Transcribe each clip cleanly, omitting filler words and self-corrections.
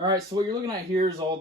All right, so what you're looking at here is all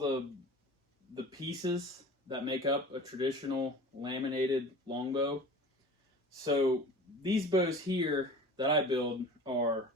the pieces that make up a traditional laminated longbow. So these bows here that I build are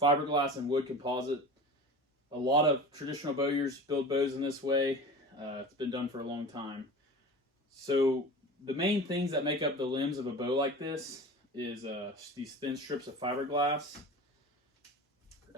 fiberglass and wood composite. A lot of traditional bowyers build bows in this way. It's been done for a long time. So the main things that make up the limbs of a bow like this is these thin strips of fiberglass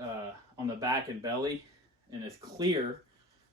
on the back and belly, and it's clear.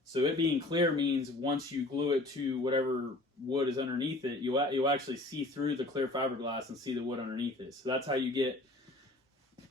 So it being clear means once you glue it to whatever wood is underneath it, you'll actually see through the clear fiberglass and see the wood underneath it. So that's how you get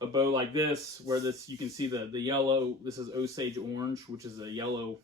a bow like this, where this you can see the yellow. This is Osage orange, which is a yellow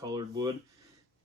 colored wood.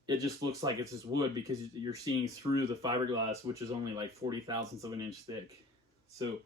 It just looks like it's just wood because you're seeing through the fiberglass, which is only like 40 thousandths of an inch thick. So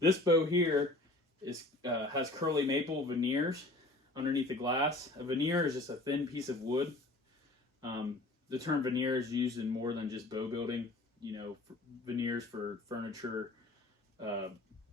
this bow here has curly maple veneers underneath the glass. A veneer is just a thin piece of wood. The term veneer is used in more than just bow building. You know, veneers for furniture,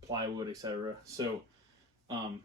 plywood, etc. So on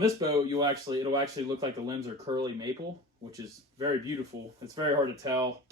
this bow, it'll actually look like the limbs are curly maple, which is very beautiful. It's very hard to tell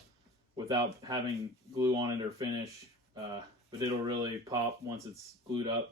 without having glue on it or finish, but it'll really pop once it's glued up.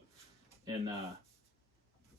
And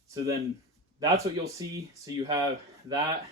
so then that's what you'll see. So you have that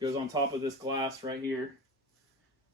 goes on top of this glass right here.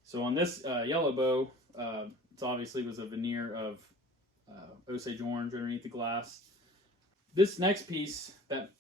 So on this yellow bow, it obviously was a veneer of Osage orange underneath the glass. This next piece that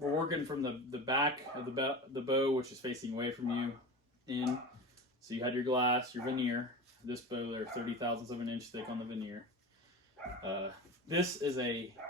we're working from the back of the bow, which is facing away from you, in. So you had your glass, your veneer. This bow, they're 30 thousandths of an inch thick on the veneer. This is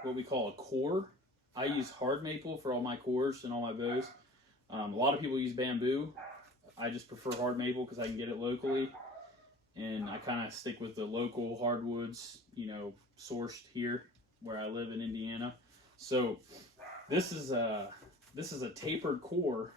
what we call a core. I use hard maple for all my cores and all my bows. A lot of people use bamboo. I just prefer hard maple because I can get it locally, and I kind of stick with the local hardwoods, you know, sourced here where I live in Indiana. So this is a tapered core,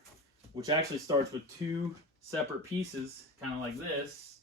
which actually starts with two separate pieces, kind of like this,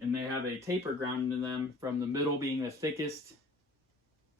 and they have a taper ground in them, from the middle being the thickest,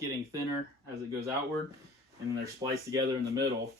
getting thinner as it goes outward, and then they're spliced together in the middle.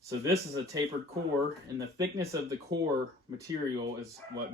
So this is a tapered core, and the thickness of the core material is what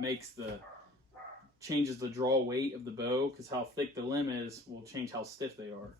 changes the draw weight of the bow, because how thick the limb is will change how stiff they are.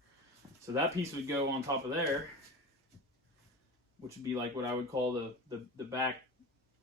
So that piece would go on top of there, which would be like what I would call the back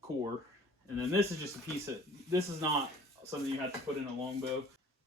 core. And then this is just a piece of, this is not something you have to put in a longbow.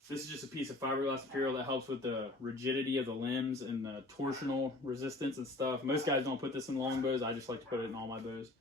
This is just a piece of fiberglass material that helps with the rigidity of the limbs and the torsional resistance and stuff. Most guys don't put this in longbows. I just like to put it in all my bows.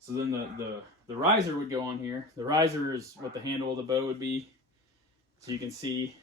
So then the riser would go on here. The riser is what the handle of the bow would be. So you can see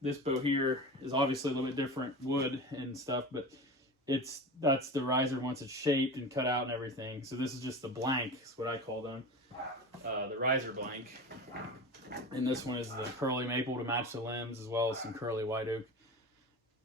this bow here is obviously a little bit different wood and stuff, but that's the riser once it's shaped and cut out and everything. So this is just the blank, is what I call them, the riser blank. And this one is the curly maple to match the limbs, as well as some curly white oak.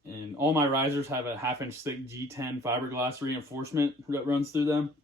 And all my risers have a 1/2 inch thick G10 fiberglass reinforcement that runs through them.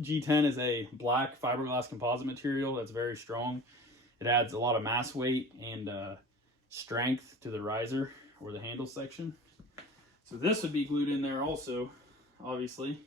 G10 is a black fiberglass composite material that's very strong. It adds a lot of mass weight and strength to the riser or the handle section. So this would be glued in there also, obviously.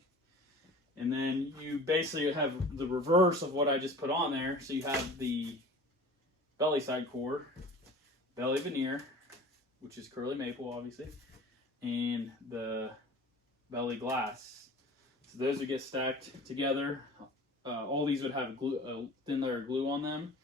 And then you basically have the reverse of what I just put on there. So you have the belly side core, belly veneer, which is curly maple, obviously, and the belly glass. So those would get stacked together. All these would have a thin layer of glue on them,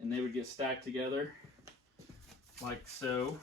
and they would get stacked together like so.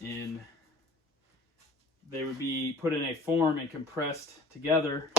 And they would be put in a form and compressed together.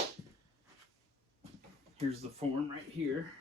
Here's the form right here.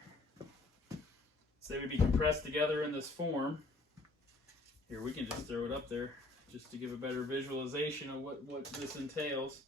So they would be compressed together in this form. Here, we can just throw it up there just to give a better visualization of what this entails.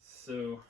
So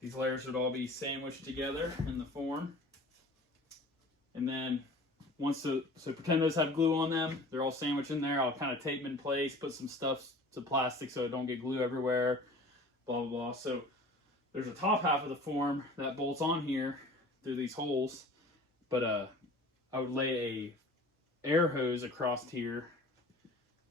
these layers would all be sandwiched together in the form. And then so pretend those have glue on them. They're all sandwiched in there. I'll kind of tape them in place, put some stuff to plastic so it don't get glue everywhere, blah, blah, blah. So there's a top half of the form that bolts on here through these holes, but I would lay a air hose across here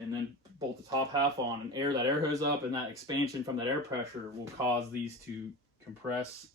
and then bolt the top half on and air that air hose up, and that expansion from that air pressure will cause these to compress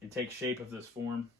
and take shape of this form.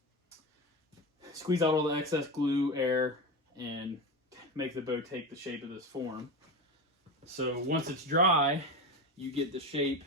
Squeeze out all the excess glue, air, and make the bow take the shape of this form. So once it's dry, you get the shape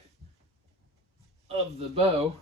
of the bow.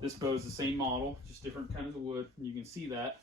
This bow is the same model, just different kinds of wood. You can see that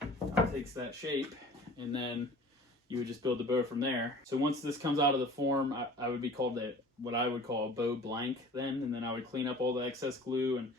it takes that shape, and then you would just build the bow from there. So once this comes out of the form, I would be called what I would call a bow blank then, and then I would clean up all the excess glue and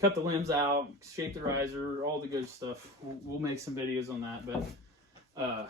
cut the limbs out, shape the riser, all the good stuff. We'll make some videos on that, but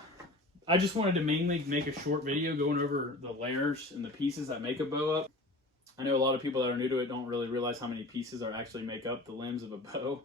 I just wanted to mainly make a short video going over the layers and the pieces that make a bow up. I know a lot of people that are new to it don't really realize how many pieces are actually make up the limbs of a bow.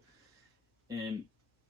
And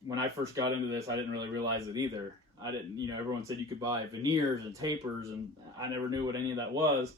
when I first got into this, I didn't really realize it either. I didn't, everyone said you could buy veneers and tapers, and I never knew what any of that was.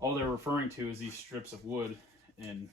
All they're referring to is these strips of wood and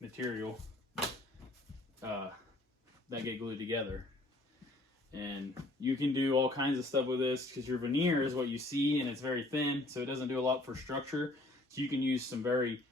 material that get glued together. And you can do all kinds of stuff with this because your veneer is what you see, and it's very thin, so it doesn't do a lot for structure. So you can use some very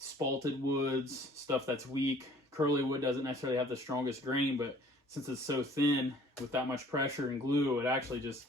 spalted woods, stuff that's weak. Curly wood doesn't necessarily have the strongest grain, but since it's so thin with that much pressure and glue, it actually just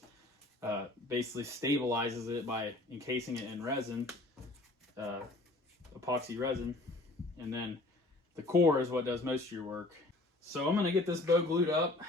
basically stabilizes it by encasing it in resin, epoxy resin, and then the core is what does most of your work. So I'm going to get this bow glued up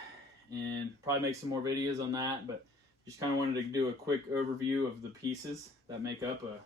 and probably make some more videos on that, but just kind of wanted to do a quick overview of the pieces that make up a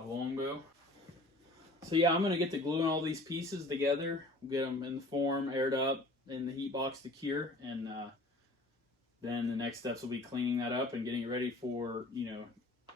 longbow. So yeah, I'm going to get to gluing all these pieces together, get them in the form, aired up in the heat box to cure, and then the next steps will be cleaning that up and getting it ready for,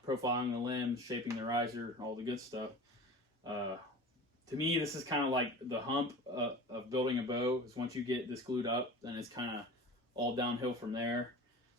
profiling the limbs, shaping the riser, all the good stuff. To me, this is kind of like the hump of building a bow. Is once you get this glued up, then it's kind of all downhill from there.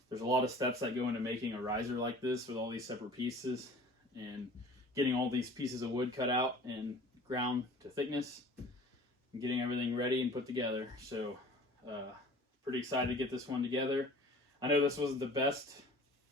There's a lot of steps that go into making a riser like this with all these separate pieces, and getting all these pieces of wood cut out and ground to thickness, and getting everything ready and put together. So pretty excited to get this one together. I know this wasn't the best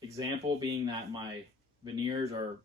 example, being that my veneers are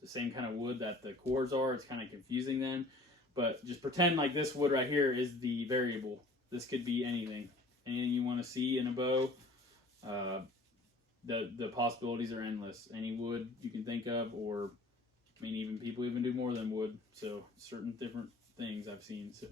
the same kind of wood that the cores are. It's kind of confusing then, but just pretend like this wood right here is the variable. This could be anything you want to see in a bow. The possibilities are endless. Any wood you can think of, or I mean, even people even do more than wood. So certain different things I've seen. So